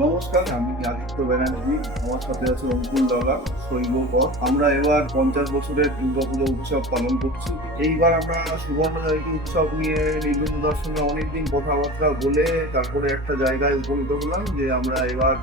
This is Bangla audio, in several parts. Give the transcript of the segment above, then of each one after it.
নমস্কার, আমি আদিত্য ব্যানার্জি। আমার সাথে আছে অঙ্কুল দাদা, শৈবকর। আমরা এবার 50 বছরের দুর্গাপুজো উৎসব পালন করছি। এইবার আমরা সুবর্ণ জয়ন্তী উৎসব নিয়ে নির্গুণদার সঙ্গে অনেকদিন কথাবার্তা বলে তারপরে একটা জায়গায় উপনীত হলাম যে আমরা এবার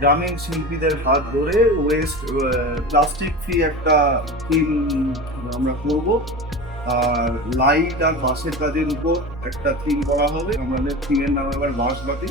গ্রামীণ শিল্পীদের হাত ধরে ওয়েস্ট প্লাস্টিক ফ্রি একটা থিম আমরা করব। আর লাইট আর বাঁশের কাজের উপর একটা থিম করা হবে। আমাদের থিমের নাম এবার বাঁশবাতি।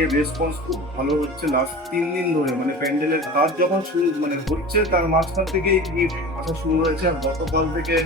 এর রেসপন্স খুব ভালো হচ্ছে। লাস্ট 3 দিন ধরে মানে প্যান্ডেলের কাজ যখন শুরু মানে হচ্ছে তার মাঝখান থেকেই গিফট আসা শুরু হয়েছে। আর গতকাল থেকে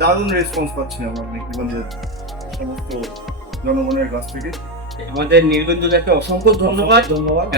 দারুণ রেসপন্স পাচ্ছি আমরা আমাদের সমস্ত জনগণের কাছ থেকে। আমাদের নীলগঞ্জকে অসংখ্য ধন্যবাদ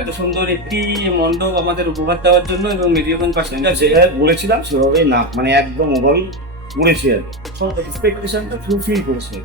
এত সুন্দর একটি মণ্ডপ আমাদের উপহার দেওয়ার জন্য এবং মেরিয়গঞ্জ পাশে যেভাবে বলেছিলাম সেভাবেই না, মানে একদম ওভারঅল করেছি আর কি। সব এক্সপেকটেশনটা ফুলফিল করেছে।